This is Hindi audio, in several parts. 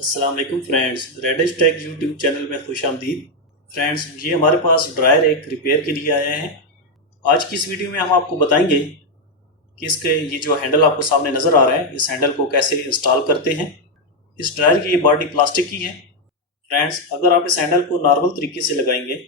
अस्सलाम वालेकुम friends, Radish Tech YouTube channel में खुश आमदीद। फ्रेंड्स, ये हमारे पास ड्रायर एक रिपेयर के लिए आया है। आज की इस वीडियो में हम आपको बताएंगे कि इसके ये जो हैंडल आपको सामने नज़र आ रहा है, इस हैंडल को कैसे इंस्टॉल करते हैं। इस ड्रायर की ये बॉडी प्लास्टिक की है। फ्रेंड्स, अगर आप इस हैंडल को नॉर्मल तरीके से लगाएंगे,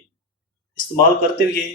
इस्तेमाल करते हुए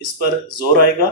इस पर जोर आएगा।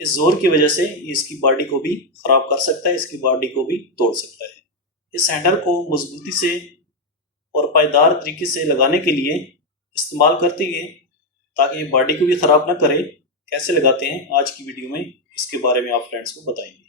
इस जोर की वजह से ये इसकी बॉडी को भी ख़राब कर सकता है, इसकी बॉडी को भी तोड़ सकता है। इस हैंडल को मजबूती से और पायदार तरीके से लगाने के लिए इस्तेमाल करते हैं ताकि ये बॉडी को भी ख़राब ना करे। कैसे लगाते हैं आज की वीडियो में, इसके बारे में आप फ्रेंड्स को बताएंगे।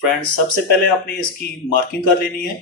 फ्रेंड्स, सबसे पहले आपने इसकी मार्किंग कर लेनी है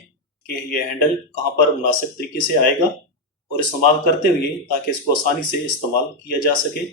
कि ये हैंडल कहाँ पर मुनासिब तरीके से आएगा और इस्तेमाल करते हुए ताकि इसको आसानी से इस्तेमाल किया जा सके।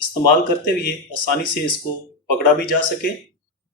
इस्तेमाल करते हुए आसानी से इसको पकड़ा भी जा सके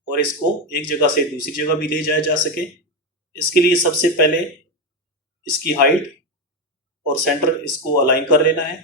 और इसको एक जगह से दूसरी जगह भी ले जाया जा सके। इसके लिए सबसे पहले इसकी हाइट और सेंटर इसको अलाइन कर लेना है।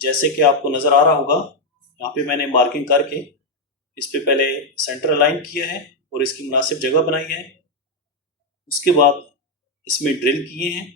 जैसे कि आपको नज़र आ रहा होगा, यहाँ पे मैंने मार्किंग करके इस पे पहले सेंटर अलाइन किया है और इसकी मुनासिब जगह बनाई है। उसके बाद इसमें ड्रिल किए हैं।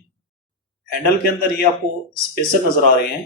हैंडल के अंदर ये आपको स्पेसर नज़र आ रहे हैं।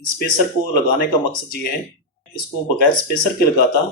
इन स्पेसर को लगाने का मकसद ये है, इसको बगैर स्पेसर के लगाता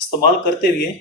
इस्तेमाल करते हुए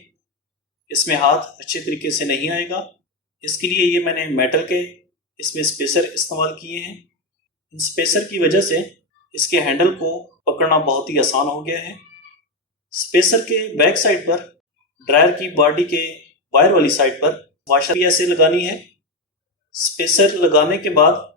इसमें हाथ अच्छे तरीके से नहीं आएगा। इसके लिए ये मैंने मेटल के इसमें स्पेसर इस्तेमाल किए हैं। इन स्पेसर की वजह से इसके हैंडल को पकड़ना बहुत ही आसान हो गया है। स्पेसर के बैक साइड पर ड्रायर की बॉडी के वायर वाली साइड पर वाशर भी ऐसे लगानी है। स्पेसर लगाने के बाद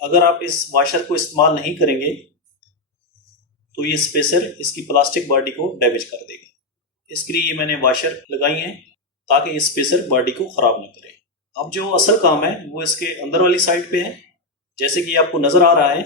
अगर आप इस वाशर को इस्तेमाल नहीं करेंगे तो ये स्पेसर इसकी प्लास्टिक बॉडी को डैमेज कर देगा। इसके लिए मैंने वाशर लगाई हैं ताकि इस स्पेसर बॉडी को ख़राब ना करे। अब जो असल काम है वो इसके अंदर वाली साइड पे है। जैसे कि आपको नज़र आ रहा है,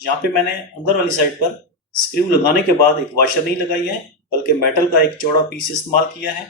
यहाँ पे मैंने अंदर वाली साइड पर स्क्रू लगाने के बाद एक वाशर नहीं लगाई है, बल्कि मेटल का एक चौड़ा पीस इस्तेमाल किया है।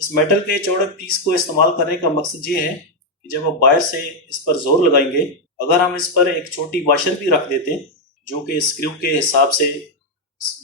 इस मेटल के चौड़े पीस को इस्तेमाल करने का मकसद ये है कि जब आप वायर से इस पर जोर लगाएंगे, अगर हम इस पर एक छोटी वाशर भी रख देते जो कि स्क्रू के हिसाब से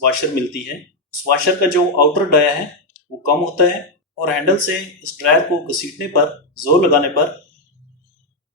वाशर मिलती है, उस वाशर का जो आउटर डाया है वो कम होता है और हैंडल से इस ड्रायर को घसीटने पर, जोर लगाने पर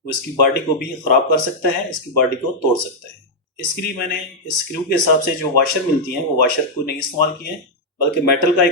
वो इसकी बॉडी को भी ख़राब कर सकता है, इसकी बॉडी को तोड़ सकता है। इसके लिए मैंने इस स्क्रू के हिसाब से जो वाशर मिलती हैं वो वाशर को नहीं इस्तेमाल किया है, बल्कि मेटल का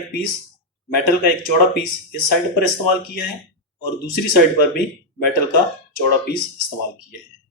एक चौड़ा पीस इस साइड पर इस्तेमाल किया है और दूसरी साइड पर भी मेटल का चौड़ा पीस इस्तेमाल किया है।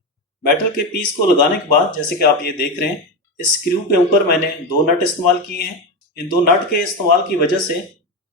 मेटल के पीस को लगाने के बाद जैसे कि आप ये देख रहे हैं, इस स्क्रू के ऊपर मैंने 2 नट इस्तेमाल किए हैं। इन 2 नट के इस्तेमाल की वजह से,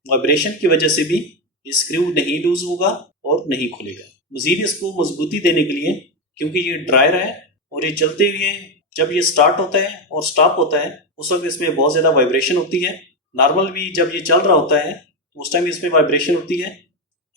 वाइब्रेशन की वजह से भी ये स्क्रू नहीं लूज होगा और नहीं खुलेगा। मजीद इसको मजबूती देने के लिए, क्योंकि ये ड्रायर है और ये चलते हुए जब ये स्टार्ट होता है और स्टॉप होता है उस वक्त इसमें बहुत ज़्यादा वाइब्रेशन होती है। नॉर्मल भी जब ये चल रहा होता है तो उस टाइम इसमें वाइब्रेशन होती है।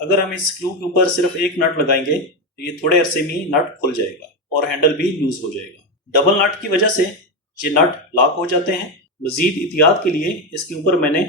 अगर हम इस स्क्रू के ऊपर सिर्फ एक नट लगाएंगे तो ये थोड़े अरसे में नट खुल जाएगा और हैंडल भी लूज हो जाएगा। डबल नट की वजह से ये नट लॉक हो जाते हैं। मजीद एहतियात के लिए इसके ऊपर मैंने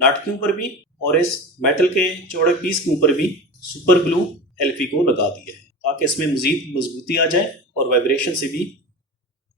नट के ऊपर भी और इस मेटल के चौड़े पीस के ऊपर भी सुपर ग्लू एल्फी को लगा दिया है ताकि इसमें मजीद मजबूती आ जाए और वाइब्रेशन से भी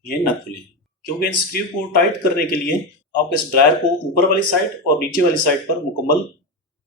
ये न खुले। क्योंकि इन स्क्रू को टाइट करने के लिए आपको इस ड्रायर को ऊपर वाली साइड और नीचे वाली साइड पर मुकम्मल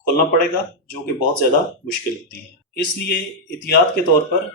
खोलना पड़ेगा, जो कि बहुत ज़्यादा मुश्किल होती है। इसलिए एहतियात के तौर पर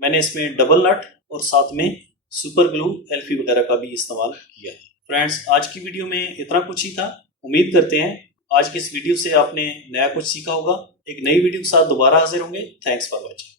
मैंने इसमें डबल नट और साथ में सुपर ग्लू एल्फी वगैरह का भी इस्तेमाल किया है। फ्रेंड्स, आज की वीडियो में इतना कुछ ही था। उम्मीद करते हैं आज की इस वीडियो से आपने नया कुछ सीखा होगा। एक नई वीडियो के साथ दोबारा हाजिर होंगे। Thanks for watching.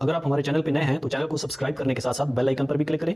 अगर आप हमारे चैनल पर नए हैं तो चैनल को सब्सक्राइब करने के साथ साथ बेल आइकन पर भी क्लिक करें।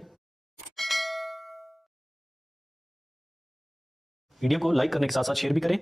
वीडियो को लाइक करने के साथ साथ शेयर भी करें।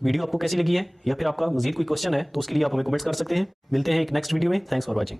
वीडियो आपको कैसी लगी है या फिर आपका मजीद कोई क्वेश्चन है तो उसके लिए आप हमें कमेंट्स कर सकते हैं। मिलते हैं एक नेक्स्ट वीडियो में। Thanks for watching.